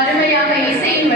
அருமையாக இசையின்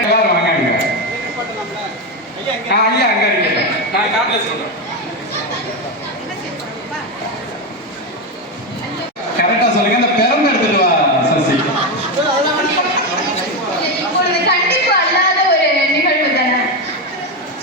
கரெக்டா சொல்லுங்க. இந்த பெருமை எடுத்துட்டு வா சசி. இப்பொழுது கண்டிப்பு அல்லாத ஒரு நிகழ்வு தானே.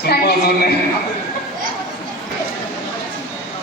சும்மா சொன்னேன்.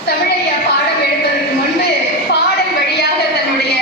தமிழையா பாடம் எடுப்பதற்கு முன்பு பாடல் வழியாக தன்னுடைய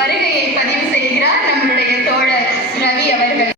வருகையை பதிவு செய்கிறார் நம்மளுடைய தோழர் ரவி அவர்கள்.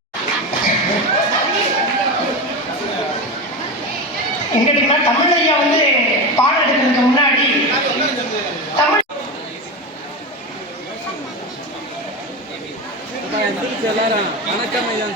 எங்களுக்கு தமிழையா பாடம் எடுக்கிறதுக்கு முன்னாடி தமிழ் வணக்கம் ஐயா.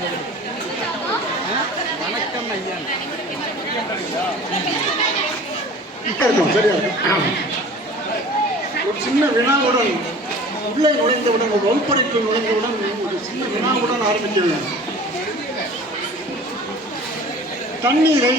வணக்கம் ஐயா. ஒரு சின்ன வினாவுடன் உள்ளே நுழைந்தவுடன் ஒரு வகுப்பறைக்குள் நுழைந்தவுடன் ஒரு சின்ன வினாவுடன் ஆரம்பிக்கிறது. தண்ணீரை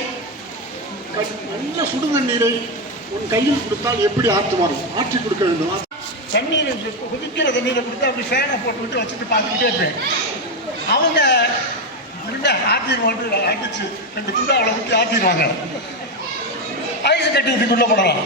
நல்ல சுடு தண்ணீரை உன் கையில் கொடுத்தால் எப்படி ஆற்றுவார்கள்? ஆற்றி கொடுக்க வேண்டும். தண்ணீரை கொதிக்கிற தண்ணீரை கொடுத்து அப்படி ஃபேனை போட்டுவிட்டு வச்சுட்டு பார்த்துக்கிட்டே இருப்பேன். அவங்க ஆற்றிடுவாங்க. அடிச்சு 2 குண்டா அவளை ஊற்றி ஆற்றிடுவாங்க. ஐஸ் கட்டி இதுக்குள்ளே போடலாம்.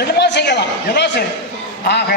என்னமா செய்யலாம், ஏதாவது. ஆக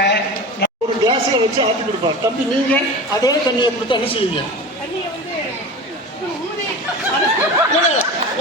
ஒரு கேஸில் வச்சு ஆற்றி கொடுப்பார். தம்பி நீங்கள் அதே தண்ணியை கொடுத்து என்ன செய்வீங்க?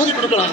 ஊதி கொடுக்கலாம்.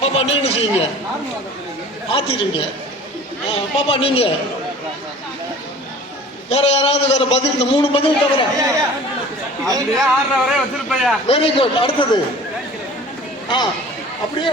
பாப்பா நீங்க என்ன செய்வீங்க? ஆற்றிடுவீங்க. பாப்பா நீங்க வேற யாராவது வேற பதில்? இந்த 3 பதில் தவிர வெரி குட். அடுத்தது அப்படியே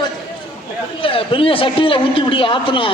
பெரிய சட்டியில ஊற்றி இப்படி ஆத்தினா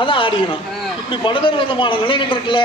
அதான் ஆடிக்கணும். இப்படி பலவேறு விதமான நிலைகள் இருக்குல்ல,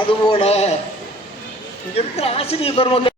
அதுபோல இங்க இருக்கிற ஆசிரியர் பெருமக்கள்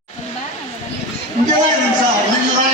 இங்கதான் இருந்துச்சா? இல்லை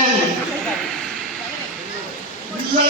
இல்லை.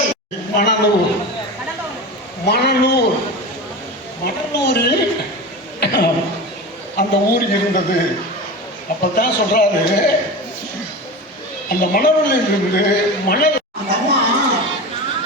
மணலூர் மணலூர் மணலூரில் அந்த ஊர் இருந்தது. அப்பதான் சொல்றாரு, அந்த மணலூரில் இருந்து மணல் அம்மா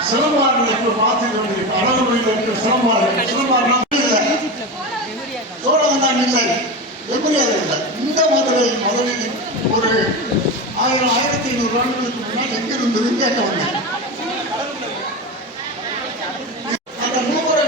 சிலம்பாறுகளை பார்த்து அழகுமையில் இருக்கிற சிலம்பாறுனா இல்லை, சோழகம் தான் இல்லை, எப்படி அது இல்லை. இந்த மதுரை முதலில் ஒரு 1500 ஆண்டுகளுக்கு முன்னால் எங்க இருந்ததுன்னு கேட்க வந்தேன். அந்த மூவரை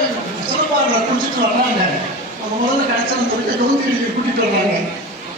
சிலம்பாறுகளை குடிச்சிட்டு வர்றாங்க. அவங்க முதல்ல கிடைச்சா கவுந்திரிக்கு கூட்டிட்டு வர்றாங்க.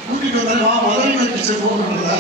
கூட்டிட்டு வந்தாங்க, மதுரை வைத்து செல்வோம்ல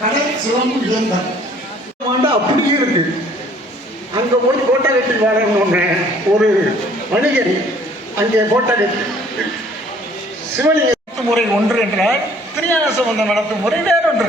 கடை சிலம்பு இழந்தான் அப்படியே இருக்கு. அங்க போய் கோட்டை கட்டி வரணும்னு ஒரு வணிகர் அங்கே கோட்டை கட்டி சிவலிங்க முறை ஒன்று என்றால் திருஞான சம்பந்தம் நடத்தும் முறை வேறொன்று,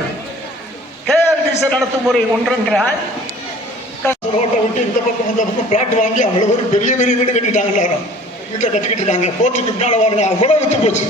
KRTC நடத்தும் முறை ஒன்றென்றால் ரோட்டை விட்டு இந்த பக்கம் அந்த பக்கம் பிளாட் வாங்கி அவ்வளோ ஒரு பெரிய பெரிய வீடு கட்டிட்டாங்க. எல்லாரும் வீட்டில் கட்டிக்கிட்டு இருக்காங்க. போர்ட்டுக்கு பின்னால் வாங்க அவ்வளோ வித்து போச்சு.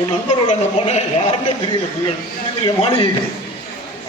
ஒரு நண்பரோட அங்கே போனேன், யாருமே தெரியல, பெரிய மாளிகைகள்.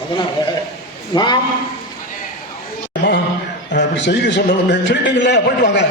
அதனால நாம் அப்படி செய்தி சொல்ல வந்து சொல்லிட்டீங்களே, போயிட்டு வாங்க,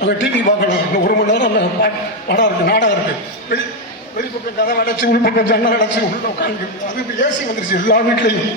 அங்கே டிவி பார்க்கணும், இன்னும் 1 மணி நேரம் அந்த படம் இருக்குது, நாடகம் இருக்குது, வெளிப்பக்கம் கதை அடைச்சி உள்பக்கம் ஜன்னல் அடைச்சி உள்ள உட்காந்து. அது இப்போ ஏசி வந்துருச்சு எல்லா வீட்லேயும்.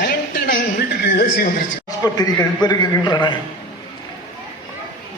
99 வீட்டுக்கு ஏசி வந்துருச்சு. ஆஸ்பத்திரிகள் பெருகுகின்றன.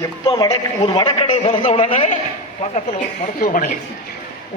எப்போ ஒரு வடக்கடை திறந்த உடனே பக்கத்தில் ஒரு மருத்துவமனை,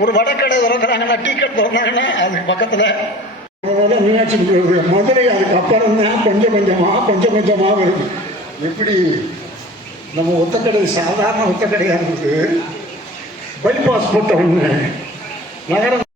ஒரு வடக்கடை திறக்கிறாங்கன்னா, டிக்கெட் திறந்தாங்கன்னா அதுக்கு பக்கத்தில் மீனாட்சி மதுரை. அதுக்கு அப்புறம் தான் கொஞ்சம் கொஞ்சமாக வருது. எப்படி நம்ம ஒத்தக்கடை சாதாரண ஒத்தக்கடையாக இருந்தது, பைபாஸ் போட்ட ஒன்று நகரம்